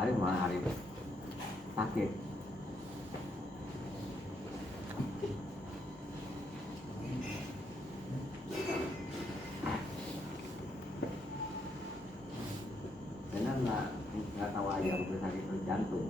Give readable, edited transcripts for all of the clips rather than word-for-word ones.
Arif mana Arif sakit. Karena nggak tahu aja udah sakit jantung.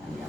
Hanya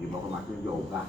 dibawa masuk yoga.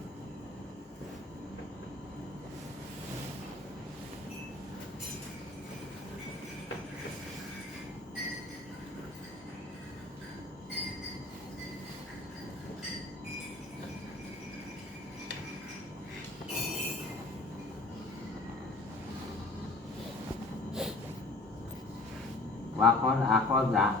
Wakon akoza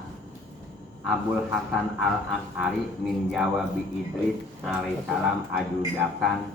Abul Hasan al-Ash'ari min jawabi Idris alaihissalam ajudatan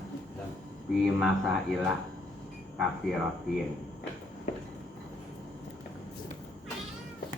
fi masailah katsiratin.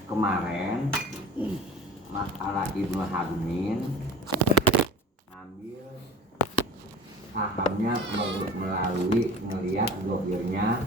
Kemarin masalah Ibnu Hazmin ambil pahamnya melalui melihat zahirnya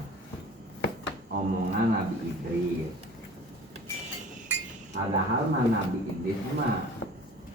omongan Nabi Idris. Padahal Nabi Idris mah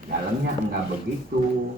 dalamnya enggak begitu.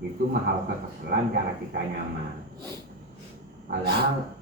Itu mahal kekesalan cara kita nyaman. Padahal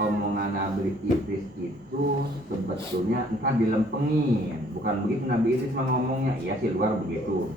omongan Nabi Idris itu sebetulnya entah dilempengin. Bukan begitu Nabi Idris mah ngomongnya, iya sih luar begitu.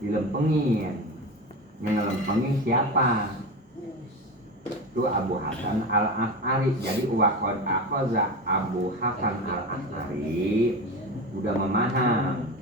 Dilempengin. Yang ngelempengin siapa? Itu Abu Hasan al-Ash'ari. Jadi waqad akhadha Abu Hasan al-Ash'ari udah memaham.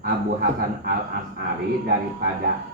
Abu Hasan al-Ash'ari daripada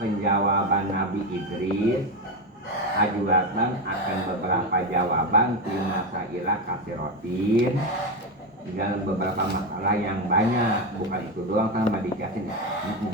penjawaban Nabi Idris ajuatan akan beberapa jawaban di masailah katsiratin, di dalam beberapa masalah yang banyak. Bukan itu doang kan dijelasin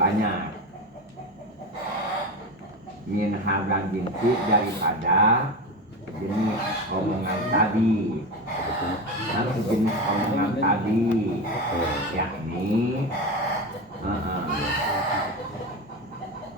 banyak. Min hadzal jinsi daripada jenis omongan tadi. Nah, jenis omongan tadi yakni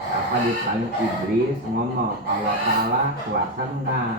apa ditanya Idris ngomong Allah Ta'ala kuasa enggak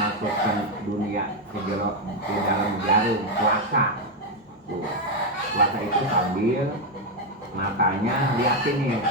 masukkan dunia ke dalam jarum puasa. Puasa itu sambil matanya liatin nih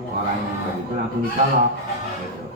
orang yang begitu langsung dicolok gitu.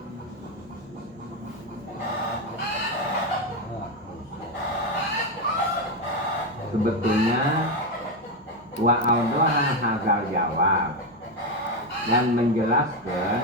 Sebetulnya wa awdahan hadzal jawab dan menjelaskan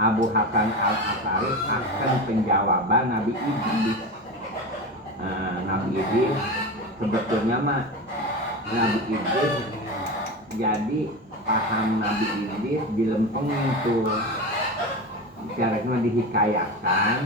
Abu Hasan al-Ash'ari akan penjawaban Nabi Idris. Nabi Idris sebetulnya mah Nabi Idris jadi paham Nabi Idris dilempengin tuh, caranya dihikayakan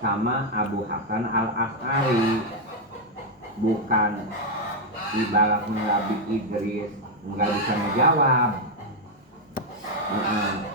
sama Abu Hasan al-Ash'ari. Bukan ibaratnya Nabi Idris nggak bisa menjawab,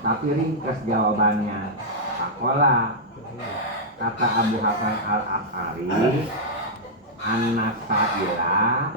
tapi ringkas jawabannya. Akola kata Abu Hasan al-Ash'ari anak sa'ila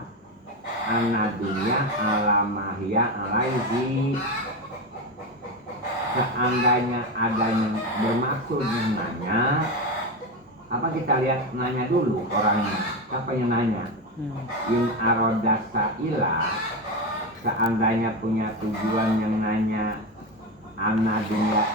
anak dunia alamahya alaihi. Seandainya ada yang bermaksud yang nanya, apa kita lihat nanya dulu orangnya, siapa yang nanya. In aroda sa'ila, seandainya punya tujuan yang nanya anak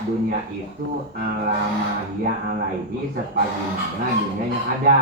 dunia itu alamahya alaihi sebagaimana dunia yang ada.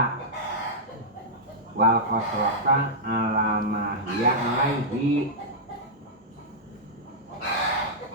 Wal khosrotan alamahya alaihi,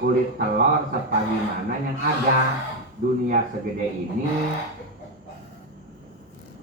kulit telur sebagaimana yang ada. Dunia segede ini,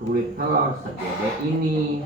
kulit telur segede ini.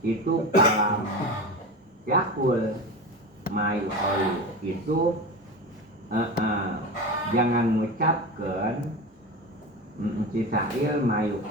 Itu kalam yakul mayul itu jangan mengucapkan cisail mayul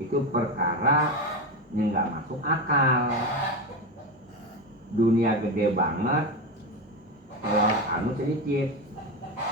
itu perkara yang nggak masuk akal. Dunia gede banget, telur anu sedikit,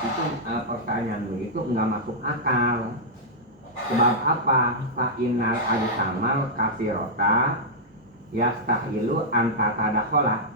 itu pertanyaan itu nggak masuk akal. Sebab apa? Fa'inal ajsamal katsirata yastahilu anta tadakhola.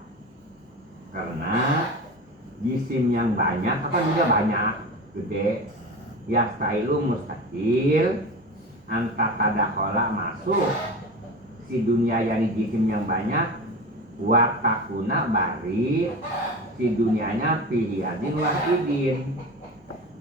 Karena jisim yang banyak apa juga banyak gede ya stailu mustahil anta tadakola masuk si dunia yani jisim yang banyak watakuna bari si dunianya pilihadin wahidin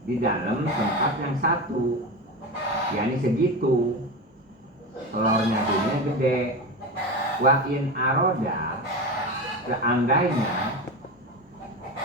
di dalam tempat yang satu yani segitu telurnya dunia gede wa in aroda seandainya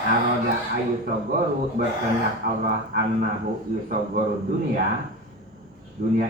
aroda ayusogoru berkehendak Allah annahu yusogoru dunia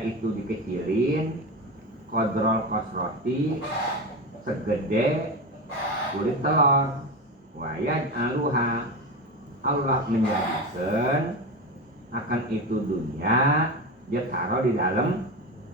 itu dikecilin kodrol kosroti segede kulit telur wayaj aluha Allah menjadikan akan itu dunia dia taruh di dalam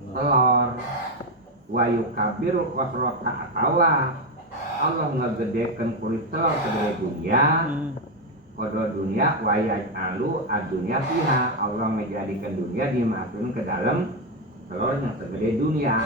telur wayu kabir kosrota atawa Allah ngegedekan kulit telur segede dunia kodol dunia wayaj alu adunya fiha Allah menjadikan dunia dimasukin ke dalam telur yang segede dunia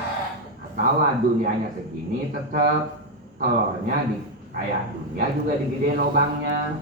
atau dunianya segini tetap telurnya di kayak dunia juga digedein lubangnya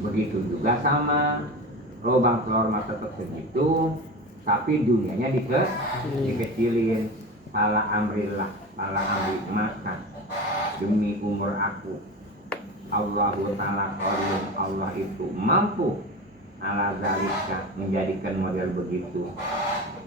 begitu juga sama lubang telur mah tetap segitu tapi dunianya dikecilin pala amrillah pala amri makan demi umur aku Allahu ta'ala qadir Allah itu mampu ala zalika menjadikan model begitu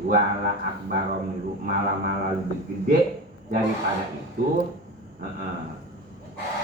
wala akbaron malah lebih gede daripada itu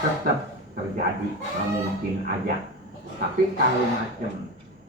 tetap terjadi mungkin aja tapi kalau macam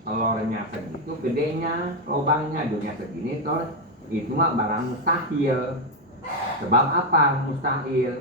telurnya segitu gedenya lubangnya dunia segini telur itu mah barang mustahil sebab apa mustahil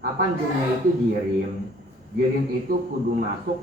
kapan dunia itu jirim itu kudu masuk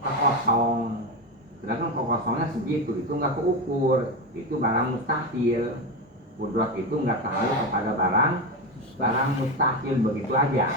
ke kosong sedangkan kosongnya segitu itu nggak keukur itu barang mustahil kudrat itu nggak terlalu kepada barang mustahil begitu aja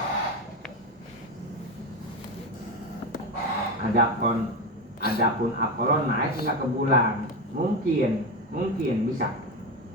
adapun Apollo naik nggak ke bulan mungkin bisa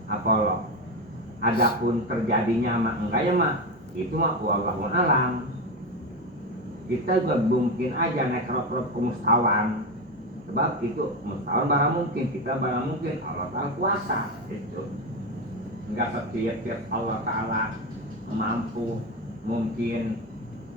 Apollo adapun terjadinya mah enggak ya mah itu mah wallahu alam kita juga mungkin aja naik rop-rop ke mustawan sebab itu mustawan barang mungkin kita barang mungkin Allah Ta'ala kuasa itu enggak setiap Allah Ta'ala mampu mungkin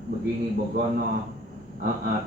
begini bogono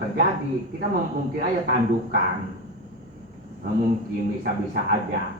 terjadi kita mungkin aja tandukan mungkin bisa aja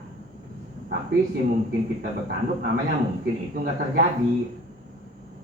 tapi si mungkin kita bertanduk namanya mungkin itu nggak terjadi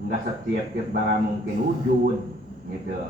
nggak setiap barang mungkin wujud gitu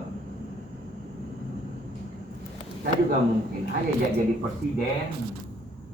kita juga mungkin aja jadi presiden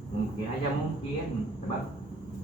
mungkin sebab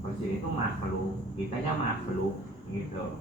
presiden itu makhluk kitanya makhluk gitu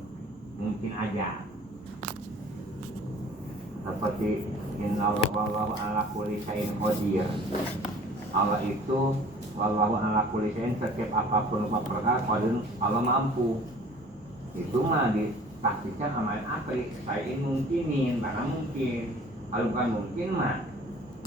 mungkin aja seperti innallahu ala kulli syai'in qadir Allah itu wallahu ala kulli syai'in setiap apapun perkara qadir Allah mampu itu mah dipastikan amal apa syai'in mungkinin barang mungkin kalau bukan mungkin mah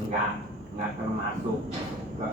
enggak termasuk ke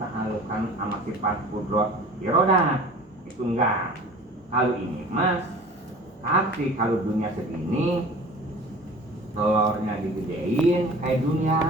tahalukan sama sifat kudrat irodah itu enggak kalau ini mah tapi kalau dunia segini telurnya digedein kayak dunia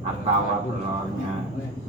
atau telurnya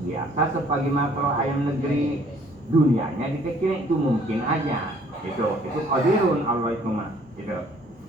biasa sebagaimana telur ayam negeri dunianya dikecilin itu mungkin aja itu qadirun Allah itu mah itu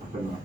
maksudnya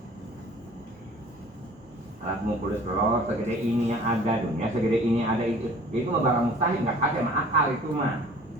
alat mengukur telur segede ini yang ada dunia segede ini ada itu mah barang mustahil nggak ada mah akal itu mah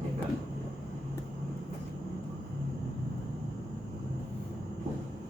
itu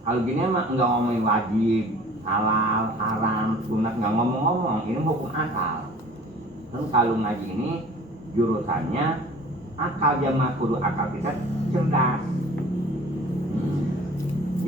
kalau gini mah nggak ngomongin wajib halal, haram, sunat nggak ngomong-ngomong, ini hukum akal. Terus kalau ngaji ini jurusannya akal jamaah kudu akal kita cerdas.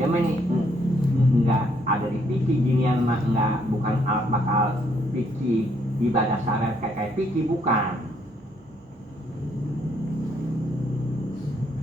Jamaah ini nggak ada di fikih ginian mah nggak bukan alat bakal fikih ibadah syariat kayak fikih bukan.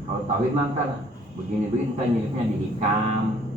Kalau tauhid mah kan begini-begini kan nyelipnya di hikam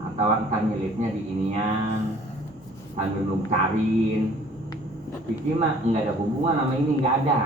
atau kan nyelipnya di inian sambil nungkarin fikih mah nggak ada hubungan sama ini nggak ada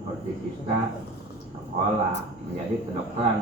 seperti sista sekolah menjadi kedokteran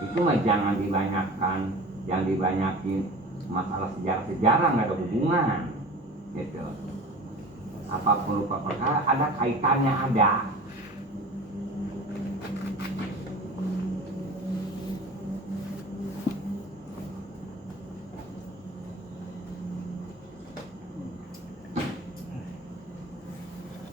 itu mah jangan dibanyakkan yang dibanyakin masalah sejarah nggak ada hubungan gitu. Apapun lupa perkara ada kaitannya ada.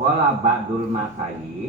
Qala ba'dul masayi,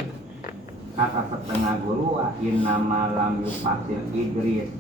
kata setengah guru, innama lam yufasil Idris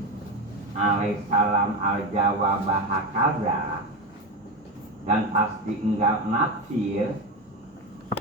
alaihissalam al-jawaba hakaza, dan pasti enggak nafsir.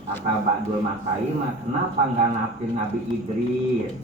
Kata ba'dul masayi, kenapa enggak nafsir Nabi Idris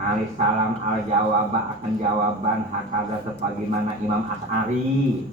alaihissalam al-jawaba akan jawaban hakaza sebagaimana Imam Asy'ari.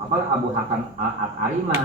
Apa Abu Hasan al-Asy'ari mah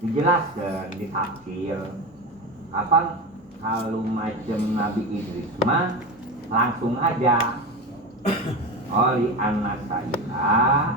dijelaskan di tafsir apa kalau macam Nabi Idris mah langsung aja oli anak saya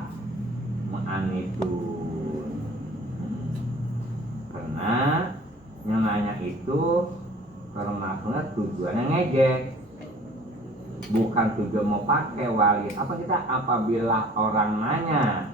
mu'anitun, karena yang nanya itu karena tujuannya ngejek, bukan tujuan mau pakai wali. Apa kita apabila orang nanya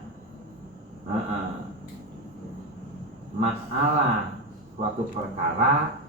masalah suatu perkara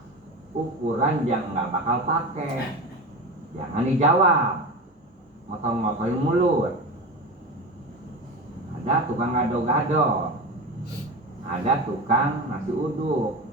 ukuran yang nggak bakal pakai, jangan dijawab ngotong-ngotoin mulut. Ada tukang gado-gado, ada tukang nasi uduk.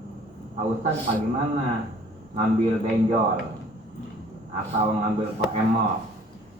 Pak Ustadz bagaimana ngambil benjol atau ngambil poemol?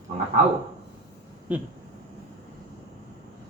Nggak tahu.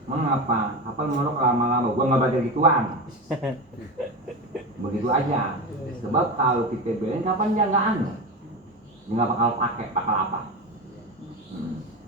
Mengapa? Apa muluk lama-lama? Gua nggak baca gituan. Begitu aja. Sebab kalau kita beliin kapan dia nggak anu, dia nggak bakal pakai, bakal apa?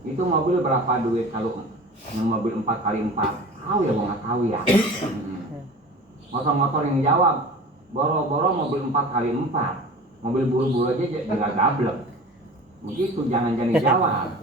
Itu mobil berapa duit kalau yang mobil 4x4? Tahu ya, gua nggak tahu ya. Motor-motor yang jawab, boro-boro mobil 4x4, mobil buru-buru aja nggak gablek. Begitu, jangan jadi jawab.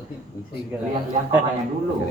Lihat-lihat orangnya dulu.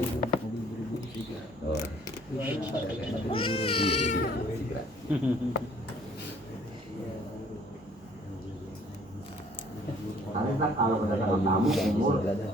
Karena kalau kedatangan tamu umur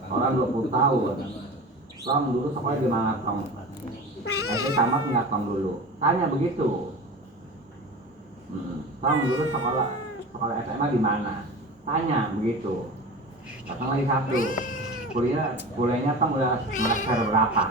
orang 20 tahun, Tong dulu sekolah di mana Tong? SD tamat nggak Tong dulu? Tanya begitu. Tong dulu sekolah SMA di mana? Tanya begitu. Datang lagi satu, kuliahnya Tong udah semester berapa?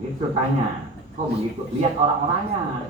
Gitu tanya. Kok begitu? Lihat orang-orangnya.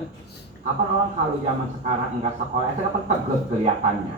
Kapan orang kalau zaman sekarang enggak sekolah, itu kapan tegas kelihatannya.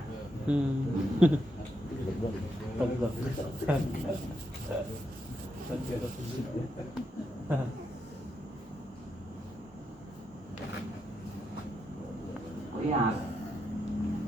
Lihat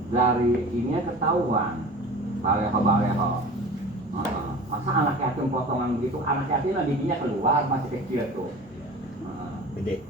dari ini ketahuan baleho. Masa anak yatim potongan begitu, anak yatim giginya keluar masih kecil tuh. Gede.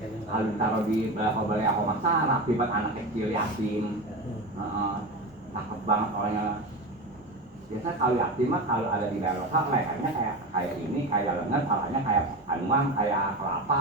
Kalau taruh di baleho masa rapi banget anak kecil yatim. Takut banget orangnya. Biasa kalau yatim mah kalau ada di belokan lehernya kayak ini, kayak lengan, palanya kayak hanuman, kayak kelapa,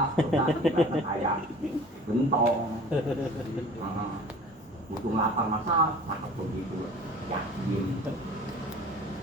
kayak gentong. Butuh lapar masa takut begitu yatim.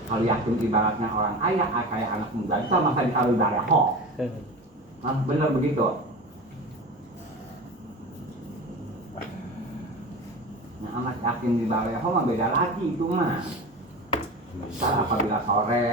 Kalau yatim ibaratnya orang kaya kayak anak muda itu masa ditaruh di baleho. Bener begitu. Nah, anak yatim di baleho mah beda lagi itu mah. Misal apabila sore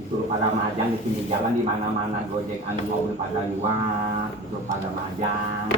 itu pada majang di sini jalan di mana-mana gojek anu mobil pada liwat itu pada majang.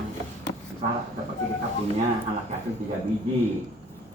Misal seperti kita punya anak yatim 3 biji.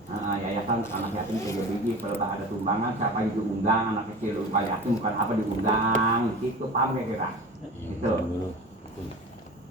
Yayasan anak yatim 3 biji, kalau ada tumbangan siapa yang diundang, anak kecil lupa yatim bukan apa diundang, gitu paham kira-kira? Itu.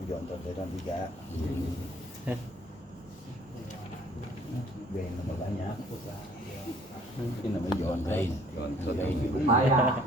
Jontor dengan 3. Ben nama banyak. Ini namanya jontor. Supaya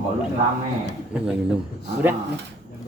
mulut rame. Lu nggak minum? Udah.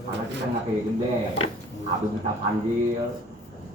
Karena kita nggak kayak gede. Habis kita panggil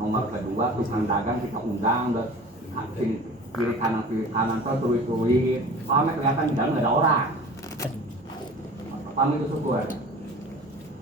nomor kedua tukang dagang kita undang dan kiri kanan tuh soalnya kelihatan di dalam nggak ada orang. Paham itu syukur.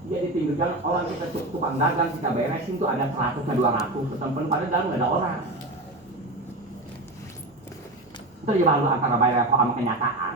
dia di pinggir jalan, orang kita tukang dagang kita beresin tuh ada 100 ke 200 ketempen pada dalam nggak ada orang. Itu dia baru antara bayar sama kenyataan.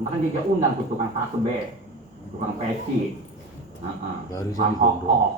Makanya dia undang tuh tukang satu B, tukang peci, tukang kokok.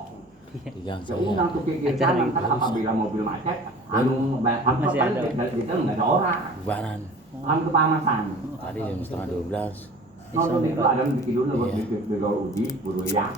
Yang Dia saya undang tuh pinggir jalan, kan apabila mobil macet, anu apa Masih kan ada. kita nggak ada orang. bubaran. Anu kepanasan. Tadi jam setengah 12. Nonton itu ada yang bikin dulu di uji, buru ya.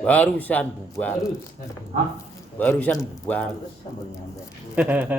Barusan bubar. Hah? Barusan bubar.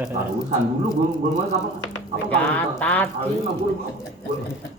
Barusan dulu belum apa Catat.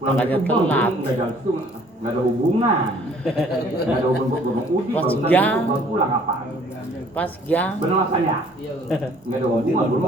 Makanya telat. Nggak ada hubungan. Nggak ada hubungan belum uji Pas barusan jam. baru pulang apa? Pas jam. Benar masanya? Nggak ada hubungan belum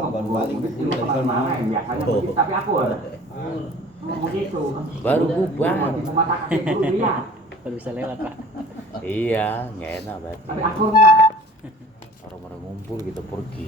ini kemana-mana yang biasanya begitu tapi aku begitu. Baru bubar. Di rumah sakit dulu lihat. Baru bisa lewat Pak. Iya, nggak enak banget. Tapi aku enggak. Orang-orang ngumpul kita pergi.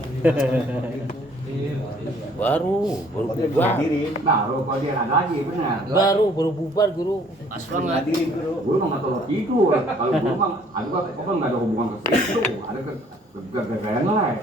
Baru bubar. Baru kalau dia ada lagi benar. Baru bubar guru. Pas banget. Gue mah nggak tahu tidur. Kalau gue mah, aduh kan nggak ada hubungan ke situ. Ada ke gaya ngelai.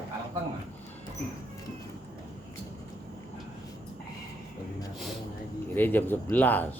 Kira jam 11.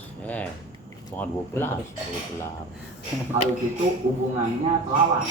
Setengah 12. Baru kelar. Kalau itu hubungannya selawat,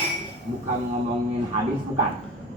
bukan ngomongin hadis bukan.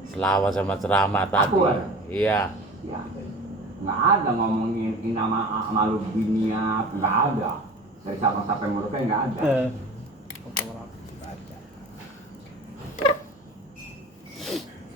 Selawat sama ceramah tadi. Aku, Iya. Ya, nggak ada ngomongin inama amalu dunia, nggak ada. Dari Sabang sampai Merauke nggak ada.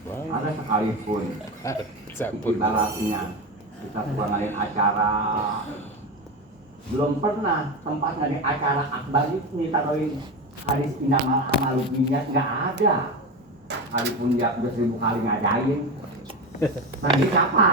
Ada sekalipun ibaratnya kita suka ngadain acara, belum pernah tempatnya di acara akbar ini taruhin hadis inama amalu dunia nggak ada. Sekalipun dia udah 1000 kali ngajain. Nanti siapa?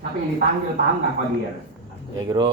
Siapa yang dipanggil tahu nggak kok dia? Ya guru.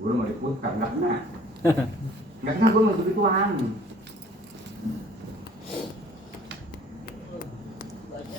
Gue mau diputar nggak kena. Nggak kena gue mau begituan.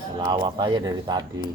Selawat aja dari tadi.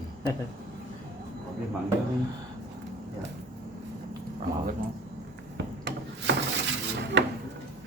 Oke panggil. Ya.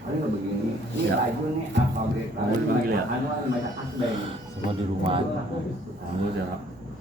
Ada nggak begini? Ini baju nih apa berita? Anu banyak asbeng. Semua di rumah aja.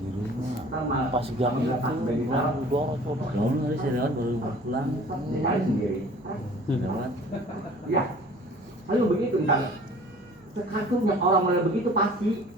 Di rumah. Pas jam itu baru dorong coba. Hari saya lewat baru pulang. Dia sendiri. Lewat. Ya. Lalu begitu ntar. Sekarang yang orang mulai begitu pasti.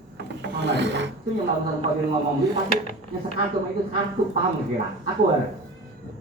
Mana ya? Itu yang barusan kau ngomong itu pasti yang sekantum itu sekantum paham nggak kira? Aku ada.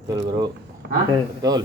Betul guru. Hah? Betul.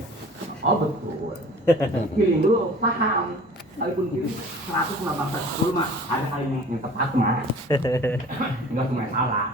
Oh betul. Feeling dulu paham. Walaupun kiri 100 mah ada kali yang tepat mah. Enggak cuma salah.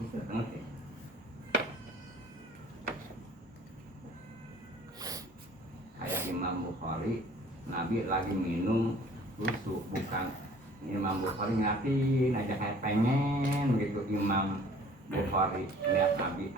Gitu, ngerti? Kayak Imam Bukhari, Nabi lagi minum susu, bukan Imam Bukhari ngatin aja kayak pengen gitu Imam Bukhari lihat Nabi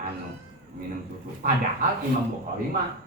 minum susu. Padahal Imam Bukhari mah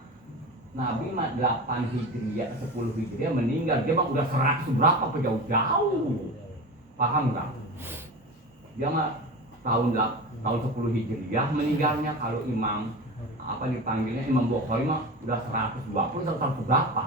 Nabi mah 8 Hijriah, 10 Hijriah meninggal. Dia mah udah 100 berapa ke jauh-jauh. Paham nggak? Dia mah tahun 10 Hijriah meninggalnya. Kalau Imam apa dipanggilnya Imam Bukhari mah udah 120 atau 100 berapa.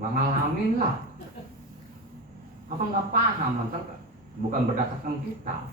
Nggak ngalamin lah. Apa nggak paham nanti bukan berdasarkan kita.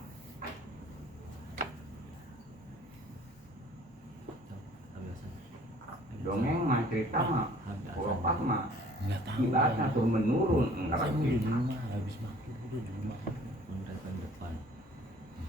Dongeng mah cerita mah Eropa mah Nggak tahu. ibaratnya turun menurun enggak Saya di kita. rumah habis makan udah di rumah.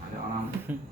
Ada orang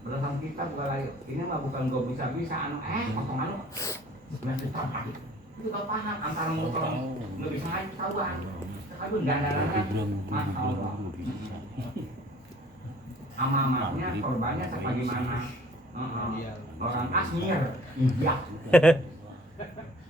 berdasarkan kita bukan lagi ini mah bukan gue bisa potong masih tahu itu kau paham antara motor lebih sengaja ketahuan sekarang dandanannya masya Allah amat-amatnya korbannya sebagaimana orang Kashmir iya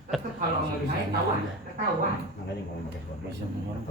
tetap kalau lebih sengaja ketahuan Bisa menyorot.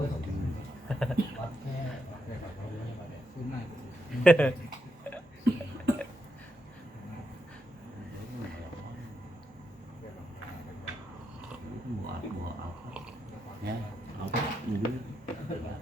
Ya, apa? Mobil.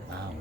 Tahu.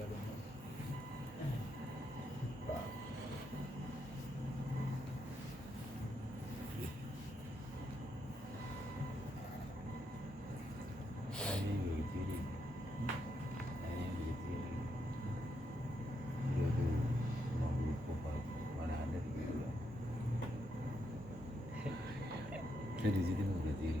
Di situ mau berarti.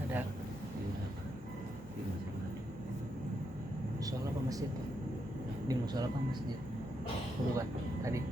Ada musola apa masjid? Di musola apa masjid? Bukan tadi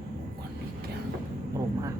rumah.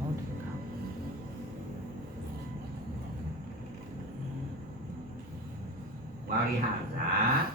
Oh, di kamar. Walihada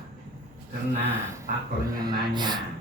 karena pakornya nanya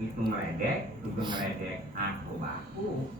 itu meledek aku baku,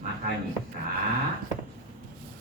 maka nyiksa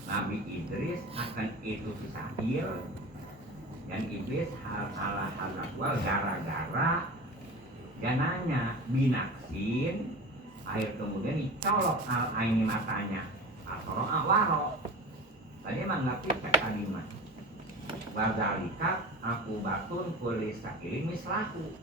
Nabi Idris akan itu Sahir dan iblis hal gara-gara dia nanya binaksin, akhir kemudian dicolok al aini matanya atau awaro tadi emang ngerti tadi mah wadalika aku batun kulis sakili mislahu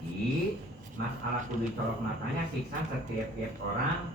di masalah kudu dicolok matanya siksa setiap orang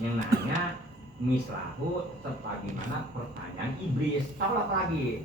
yang nanya mislahu sebagaimana pertanyaan iblis colok lagi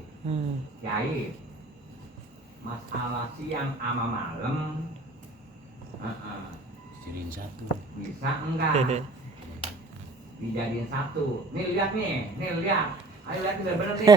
Yai masalah siang ama malam Jadiin satu. bisa enggak dijadiin satu nih lihat ayo lihat bener-bener nih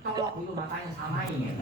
colok itu matanya samain ya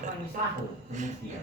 bukan mislahu semestinya.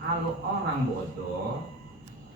Kalau orang bodoh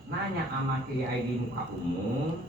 nanya sama kiai di muka umum,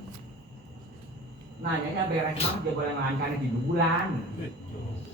nanyanya beres banget dia boleh ngancani 7 bulan.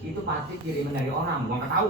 Itu pasti kiriman dari orang, gua nggak tahu.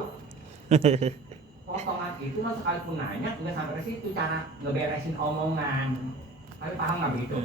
Potongan itu mah sekalipun nanya nggak sampai ke situ cara ngeberesin omongan. Kalian paham nggak begitu?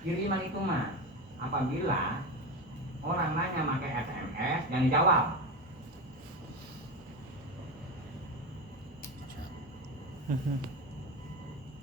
Kiriman itu mah apabila orang nanya pakai SMS yang dijawab.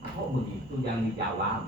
Kok begitu yang dijawab?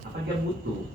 Apa dia butuh?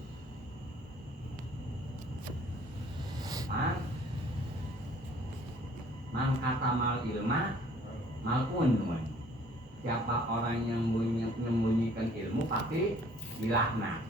Mal kata mal ilma, mal unmun. Siapa orang yang menyembunyikan ilmu pasti dilaknat.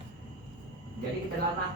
Jadi kita laknat.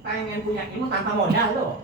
Pengen punya ilmu tanpa modal loh.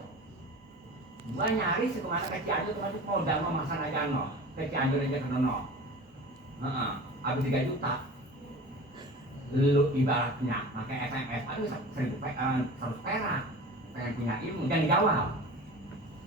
Gua nyari sekemana ke Cianjur termasuk modal memasan aja no. Ke Cianjur aja ke no. Habis 3 juta. Lu ibaratnya pakai SMS, aduh 100 perak. Pengen punya ilmu, jangan dijawab.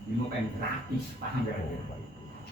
Ilmu pengen gratis, paham gak?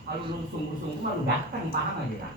Kalau lu sungguh-sungguh mah lu datang, paham aja kan?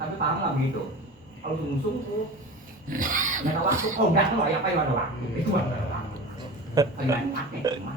Tapi paham gak begitu? Kalau sungguh-sungguh nggak ada waktu, oh enggak loh, ya apa yang ada waktu? Itu ada waktu. Kalian pakai cuma.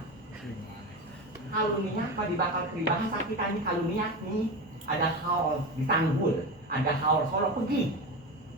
Kalau niat apa dibakal peribahasa kita nih, kalau niat nih ada haul ditanggul, ada haul solo pergi.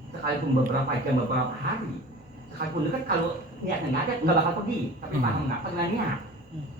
Sekalipun beberapa jam, beberapa hari, sekalipun dekat kalau niatnya nggak ada, nggak bakal pergi. Tapi paham nggak? Pernah niat.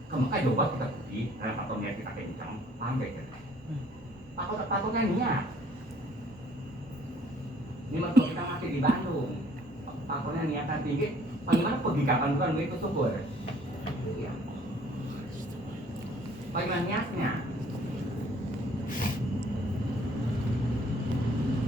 Maka coba kita pergi, karena patoknya kita kencang, paham gak ya? Patoknya niat. Ini waktu kita masih di Bandung, patoknya niatan tinggi, bagaimana pergi kapan bukan begitu subur? Ya. Bagaimana niatnya?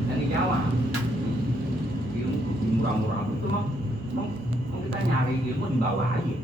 Dan dijawab. Murah-murah itu mah kita nyari ilmu di bawah aja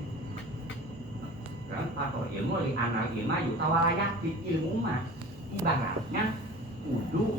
kan faktor ilmu li anal ilma yutawalayat di ilmu mah ibaratnya kudu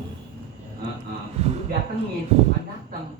datengin bukan dateng.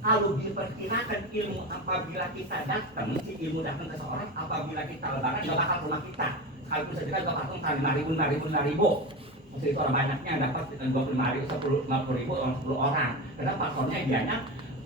Kalau diperkirakan ilmu apabila kita datang si ilmu datang ke seorang apabila kita lebaran nggak bakal rumah kita kalau bisa juga nggak bakal kan 5.000 mesti itu orang banyaknya dapat 25.000 50.000 10 orang karena faktornya dianya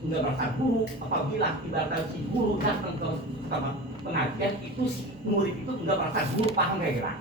nggak merasa guru apabila ibaratnya si guru datang ke pengajian itu si murid itu nggak merasa guru paham nggak kira?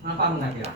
Kenapa nggak kira?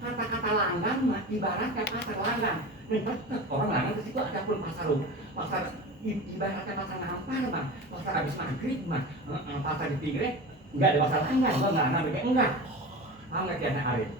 Kata-kata langgan mah ibaratnya pasar langgan dan tetap orang langgan ke situ ada pun pasar ibaratnya pasar nampar mah pasar habis maghrib mah pasar di pinggirnya nggak ada pasar langgan nggak ada enggak paham nggak kira Arif?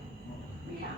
Iya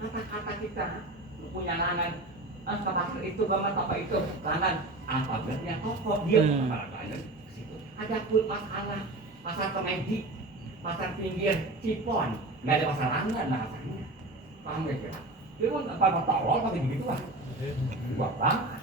kata-kata kita punya langgan ke pasar itu banget apa itu langgan apa berarti toko dia ada pun masalah pasar komedi pasar pinggir Cipon, nggak ada pasar langgan bahasanya. Paham gak kira? Dia mau apa tolol pakai begitu lah. Buat apa?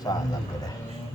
Salah beda.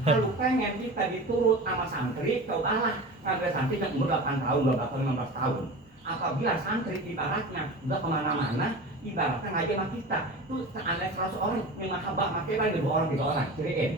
Kalau pengen kita diturut sama santri, kau Allah sampai santri yang umur 8 tahun, 12 tahun, 15 tahun. Apabila santri ibaratnya udah kemana-mana, ibaratnya ngaji sama kita, itu seandainya 100 orang yang mahabah makai lagi 2 orang, 3 orang, ciriin.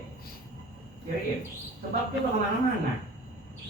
Sebab dia udah kemana-mana.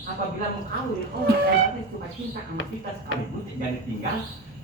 Apabila mau kawin, orang yang suka cinta sama kita sekalipun jadi tinggal,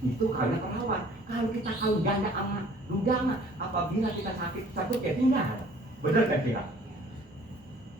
itu kawin perawan. Kalau kita kawin janda sama duda, apabila kita sakit satu ya tinggal. Bener gak kira?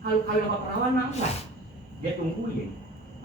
Kalau kawin sama perawan enggak, dia tungguin.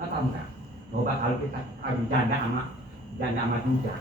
Apa enggak? Coba kalau kita kawin janda sama duda,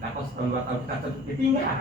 dapat setahun 2 tahun kita satu ya tinggal.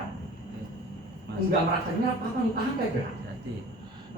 Enggak merasanya apa-apa entah aja kira.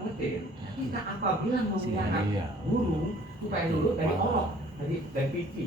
Ngerti? Kita apabila mempunyai guru supaya lulus dari olok, dari pici.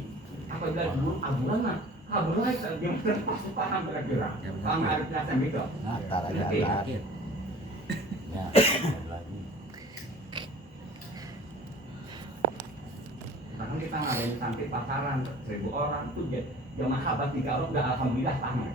Apabila guru abulan mah, abulan yang pasti paham kira-kira. Paham ada penjelasan gitu. Nah, tar aja tar. Ya, lagi. Bahkan kita ngadain santri pasaran 1000 orang tuh yang mahabat 3 orang udah alhamdulillah paham.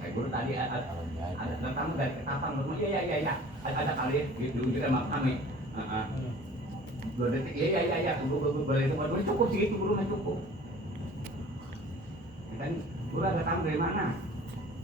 Saya guru tadi ada tamu dari Ketapang, iya, ada kali dulu juga sama kami. 2 detik, iya, boleh cukup sih itu guru cukup. Dan guru ada tamu dari mana?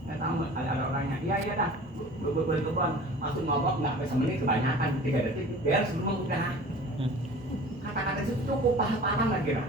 Nggak tahu ada orangnya, iya dah, boleh telepon, langsung ngomong nggak bisa menit kebanyakan 3 detik, biar sebelum udah. Kata-kata itu cukup paham lah kira.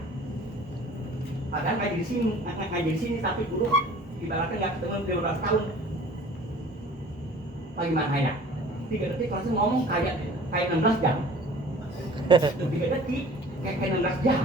Padahal ngaji di sini tapi guru ibaratnya nggak ketemu 12 tahun. Bagaimana ya? 3 detik langsung ngomong kayak 16 jam. 3 detik kayak 16 jam.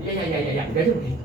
Iya, jadi begitu.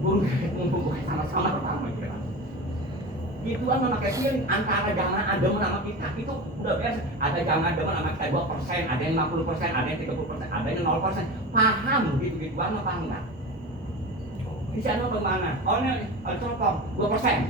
Guru ngumpul sama-sama pertama kira. Gituan memakai feeling antara jamaah adem sama kita itu udah beres. Ada jamaah adem sama kita 2%, ada yang 50%, ada yang 30%, ada yang 0%. Paham gitu-gituan mah paham nggak? Di sana bagaimana? Oh ini ada contoh 2%.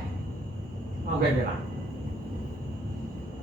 Mau beda.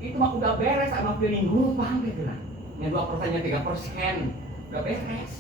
Itu mah udah beres sama feeling guru paham gitu lah. Yang 2%-nya 3% udah beres.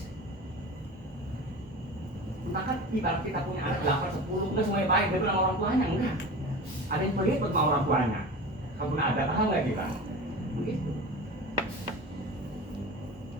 Maka ibarat kita punya anak 8, 10 udah semuanya baik dari orang tuanya enggak. Ada yang pelit sama orang tuanya. Kalau ada paham nggak kita? Begitu.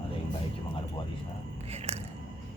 Ada yang baik cuma nggak ada warisan.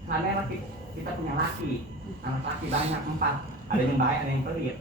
Karena laki kita punya laki, anak laki banyak 4. Ada yang baik, ada yang pelit.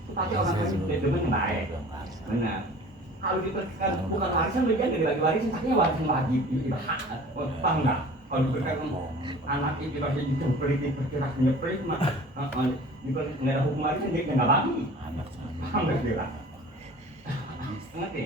Itu pasti orang lain demen yang baik. Benar. Kalau diberikan bukan warisan, dia nggak dibagi warisan, tapi warisan wajib itu hak. Paham nggak? Kalau diberikan anak itu pasti pelit, perkiranya pelit mah. Diberikan nggak ada hukum warisan, dia nggak bagi. Paham nggak kira? Ngerti?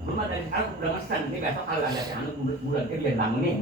Rumah dari sekarang udah mesen, ini besok kalau ada si Anu bulan ke dia bangunin.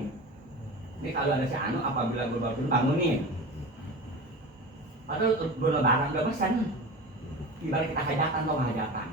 Ini kalau ada si Anu apabila berubah bangunin. Padahal berlebaran udah mesen. Ibarat kita hajatan atau hajatan.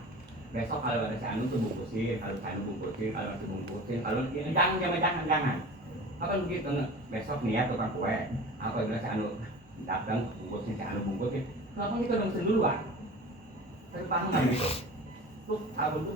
Besok kalau ada si Anu tuh bungkusin, kalau si Anu bungkusin, kalau si bungkusin, kalau jangan. Apa begitu? Besok nih ya tukang kue. Apabila si Anu datang bungkusin, si Anu bungkusin. Kenapa kita udah mesen duluan? Tapi paham nggak gitu? Tuh,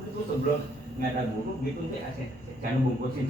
itu sebelum nggak ada guru gitu nanti jangan bungkusin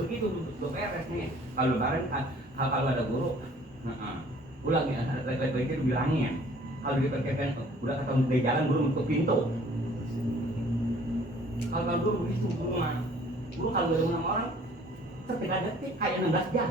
begitu udah beres nih. Kalau lebaran kalau ada guru ulang ya baik-baik itu bilangin. Kalau diperkirakan udah ketemu di jalan guru untuk pintu. Kalau guru begitu guru kalau udah sama orang sekitar detik kayak 16 jam.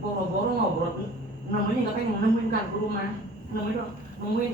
Boro-boro ngobrol namanya nggak pengen nemuin kan guru mah namanya nemuin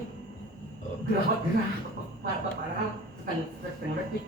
gerak padahal setengah detik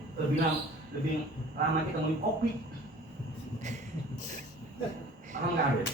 lebih lama kita minum kopi. Orang nggak ada.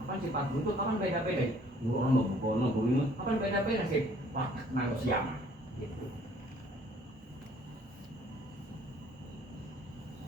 Kapan sifat guru itu kapan beda-beda. Guru orang mau guru ini kapan beda-beda sih watak manusia mah. Gitu.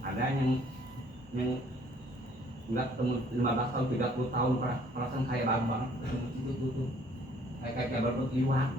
Ada yang nggak ketemu 15 tahun 30 tahun perasaan kayak baru banget itu kayak baru liwat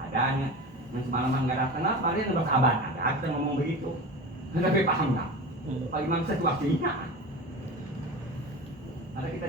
adanya yang semalaman nggak datang apa dia nembak kabar ada kita ngomong begitu tapi paham nggak bagi manusia itu artinya ada kita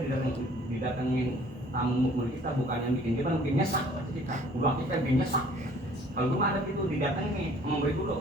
didatengin tamu mukul kita bukan yang bikin kita mungkin nyesek kita udah kita bikin nyesek kalau gue ada gitu didatengin ngomong begitu dulu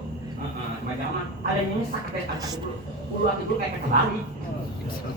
macam ada yang nyesek kayak kata dulu ulah itu kayak kata Bali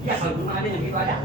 ya kalau gue ada yang gitu ada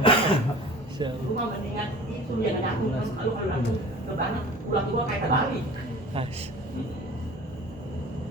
gue mah mendingan itu yang ada aku kalau aku kebanget ulah itu kayak kata Bali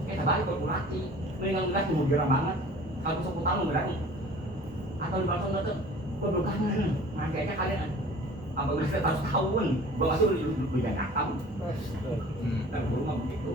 kayak kata Bali kalau ulati mendingan ulah tunggu gerah banget kalau 10 tahun berani atau 5 tahun nggak tuh gue belum kangen nanti aja kalian apa udah 100 tahun gue masih lu jangan kamu dan gue mah begitu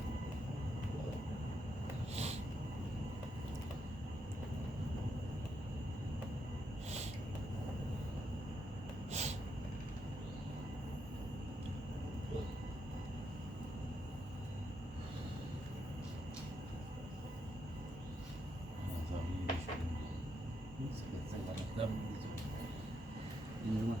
ini rumah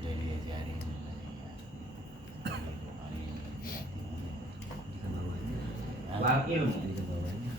udah diajarin wal ilmu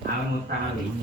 al muta'alliq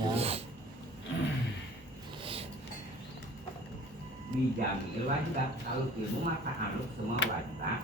dijamil wajibat kalau ilmu maka ta'alluq semua wajibat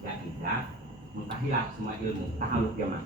jaizat mustahilaf semua ilmu ta'alluq ya mah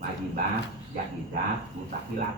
wajibat jaizat mustahilaf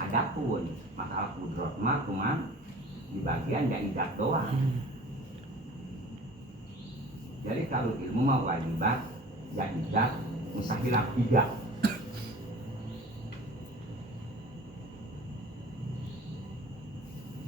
adapun masalah kudrat mah cuma di bagian jaizat doang jadi kalau ilmu mah wajibat jaizat mustahilaf 3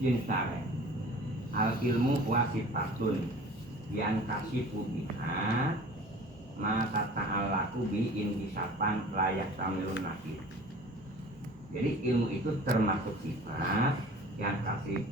Jinsare al ilmu wasifatun yang kasih biha mata ta'alaku bi intisapan layak tamilun nakir. Jadi ilmu itu termasuk sifat yang kasih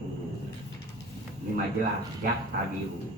lima jelas jak tabihu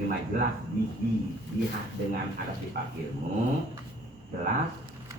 5 jelas biha dengan ada sifat ilmu jelas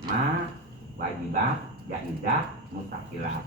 ma wajibat jaizah mustaqilah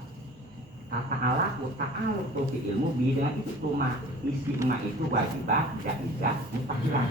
kata Allah ta'aluk tuh ilmu bi dengan itu cuma isi ma itu wajibat jaizah mustaqilah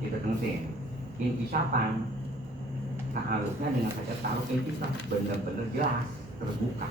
itu penting intisapan ta'aluknya dengan saja ta'aluk intisab benar-benar jelas terbuka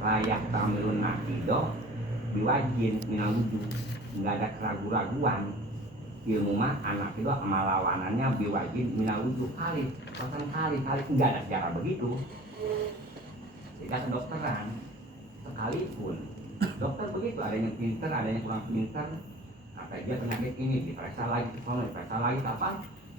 layak tamilun nakidoh diwajin minal wujud nggak ada keraguan-raguan ilmu mah anak itu melawanannya biwajin minal wujud kali nggak ada cara begitu tidak kedokteran sekalipun dokter begitu ada yang pinter ada yang kurang pinter apa aja penyakit ini diperiksa lagi kapan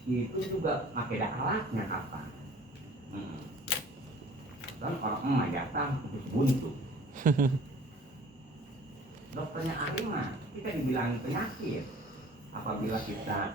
itu juga pakai alatnya kapan dan orang emak datang untuk buntu dokternya ahli mah kita dibilang penyakit apabila kita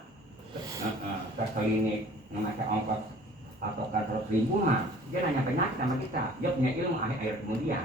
ke klinik memakai ongkos atau 100.000 mah dia nanya penyakit sama kita dia punya ilmu akhir kemudian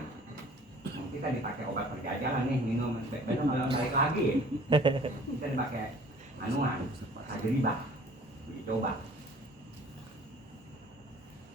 kita dipakai obat perjajalan nih minum belum balik lagi kita dipakai anuan tajribah dicoba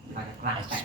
dipakai praktek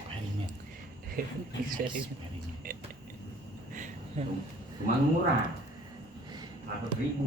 cuma murah 100.000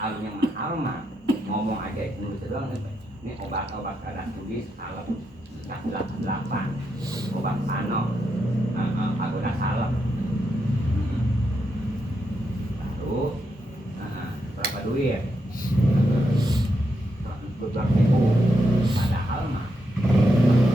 kalau yang mahal mah ngomong aja nulis doang ini obat-obat kadang tulis salep 8 obat pano pagoda salep lalu berapa duit beberapa ribu padahal mah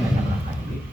ada berapa duit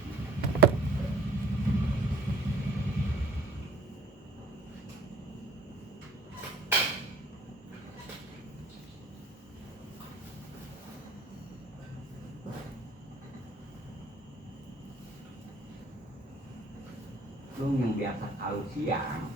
yang biasa kalau siang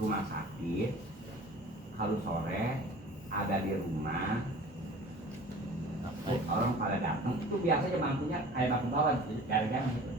rumah sakit kalau sore ada di rumah orang pada datang itu biasanya mampunya kayak batu bawah gara-gara gitu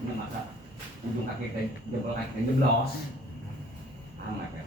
ini masa ujung kaki jempol kaki jeblos paham nggak ya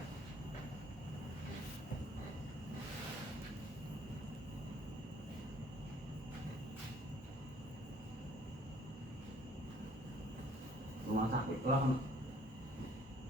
rumah sakit pulang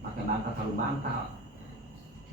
pakai bantal selalu bantal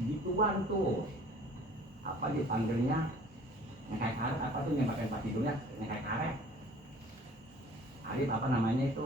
gituan tuh apa dipanggilnya yang kayak karet apa tuh yang pakai tempat tidurnya yang kayak karet Arif apa namanya itu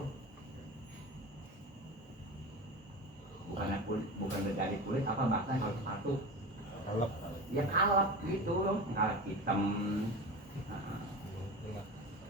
bukan dari kulit apa bahasa kalau sepatu Kalep. ya kalap gitu loh kalap hitam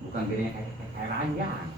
bukan gedenya kayak ranjang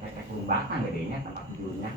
kayak kurung batang gedenya tempat tidurnya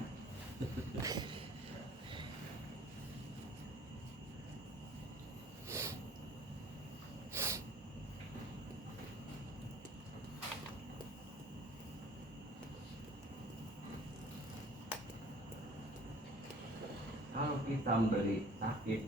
kalau kita beli sakit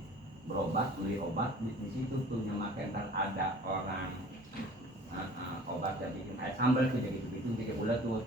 beli obat di situ tuh yang makan ntar ada orang obat yang bikin kayak sambal tuh jadi begitu kayak bulat tuh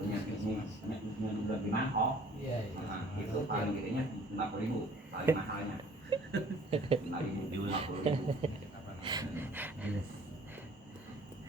yang bulan di mangkok itu paling gedenya 50.000 paling mahalnya 5.000 50.000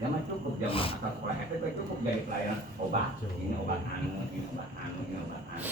Jangan cukup zaman asal sekolah SMP cukup jadi pelayan obat ini obat anu ini obat anu ini obat anu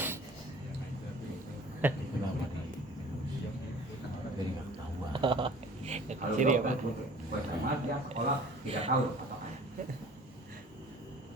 Kenapa jadi nggak ketahuan? kalau Sini ya, Pak. buat saya dia sekolah 3 tahun patokannya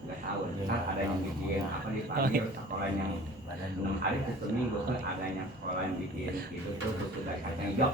3 tahun kan ada yang bikin apa dipanggil sekolah yang 6 hari ke seminggu kan ada yang sekolah yang bikin itu tuh khusus dari kacang hijau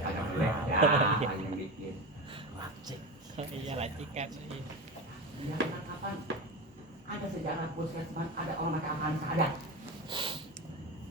ada boleh ada yang bikin Lacik. Iya racikan. ya kapan ada sejarah puskesmas ada orang pakai apaan ada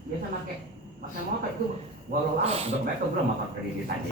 biasa pakai motor itu walau untuk mereka belum motor kredit tadi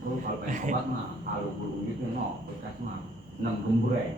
kalau pengen obat mah kalau bulu itu no puskesmas 6 gembreng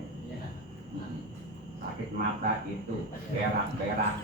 sakit mata itu berak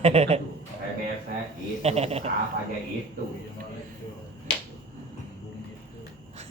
itu TBC itu apa aja itu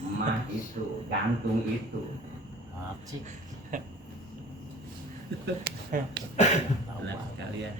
mah itu jantung itu Lacik. Benar sekali ya.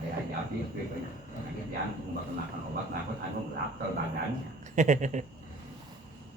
kayak jadi penyakit jantung bakal makan obat nakut anu berakal badannya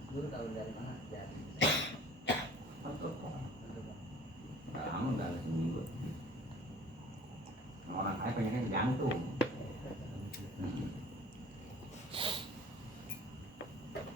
Dulu tahu dari mana? Dari betul kok kamu udah seminggu orang kaya penyakit jantung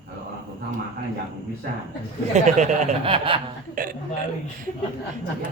kalau orang susah makan yang jantung bisa ya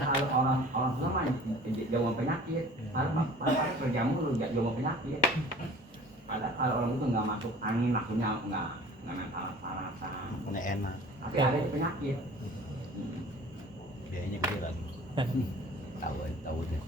kalau orang susah mah jauh penyakit padahal kerja mulu jauh penyakit padahal kalau orang itu nggak masuk angin maksudnya nggak panas-panasan Enak. tapi ada penyakit Biayanya gede lagi. Tahu deh.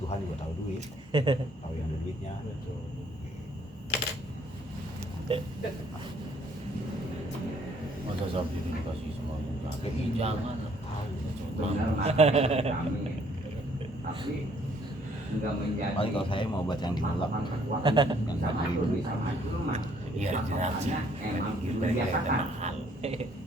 Tuhan juga tahu duit. Tahu yang ada duitnya. Masa sapi ini dikasih sama kakek? Jangan. Tahu. benar kami tapi nggak menjadi Paling kalau saya mau buat yang diulap. kekuatan bisa maju mah Iya, regenerasi. emang dibiasakan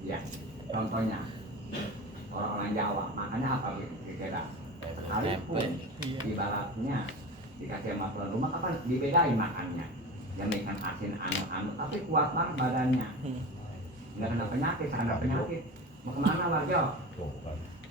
ya contohnya orang-orang Jawa makanya apa beda sekalipun ibaratnya dikasih makan rumah kapan dibedain makannya yang ikan asin anu tapi kuat banget badannya nggak kena penyakit mau kemana warga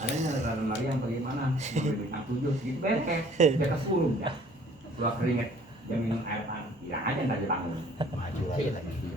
adanya ada Maria yang pergi mana mau bintang 7 gitu beres dia kesuruh ya keluar keringet dia minum air panas hilang aja ntar dibangun Maju lagi.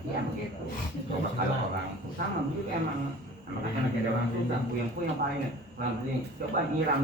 iya begitu coba kalau orang susah mah begitu emang makanya lagi ada orang susah puyeng paling orang puyeng coba nyiram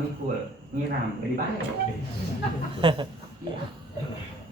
lebih banyak loh iya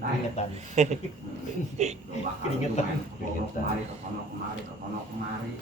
baik coba kalau itu main ke sono kemari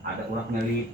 ada urat nyelip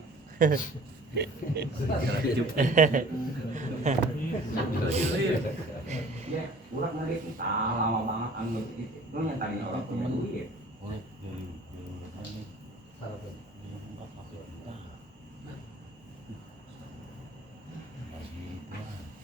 ya urat nyelip lama banget anu itu yang tadinya orang punya duit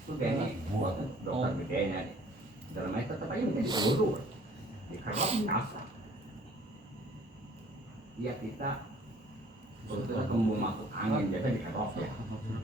itu kayaknya buat dokter bedanya dalam itu tetap aja menjadi guru di kerok kasar ya kita sebetulnya tumbuh masuk angin biasa di kerok ya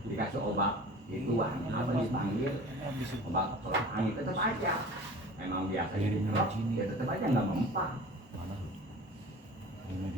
dikasih obat itu apa dipanggil obat tolak angin tetap aja memang biasa jadi rock, ya tetap aja nggak mempan.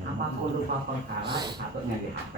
Apapun rupa perkara, satunya di HP,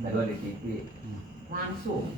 kedua di TV, langsung.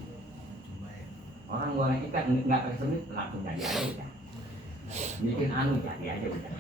Orang goreng ikan nggak pakai semit langsung jadi aja udah. Bikin anu jadi aja udah.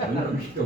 Bener begitu.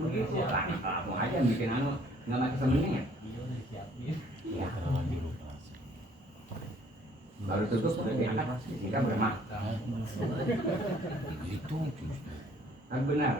Begitu langsung aja bikin anu nggak pakai semitnya ya. Ya. Baru tutup udah diangkat sehingga bermah. Itu Kan benar.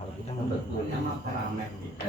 Kalau kita Sebetulnya mah parameter kita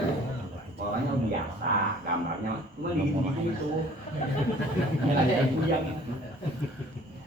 orangnya biasa, gambarnya cuma dibikin itu. Ada yang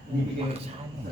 dibikin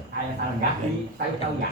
kayak sargasi, tahu ya.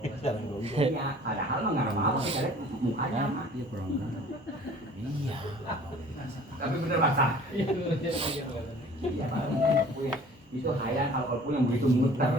Iya, padahal mah nggak apa-apa sih kalian mukanya mah. iya. Tapi bener basah. Iya, punya itu hayal kalau punya begitu muter.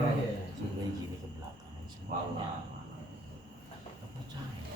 Sudah gini ke belakang semuanya. Wallah. Gak percaya.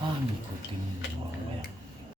Ah, ngikutin orang banyak.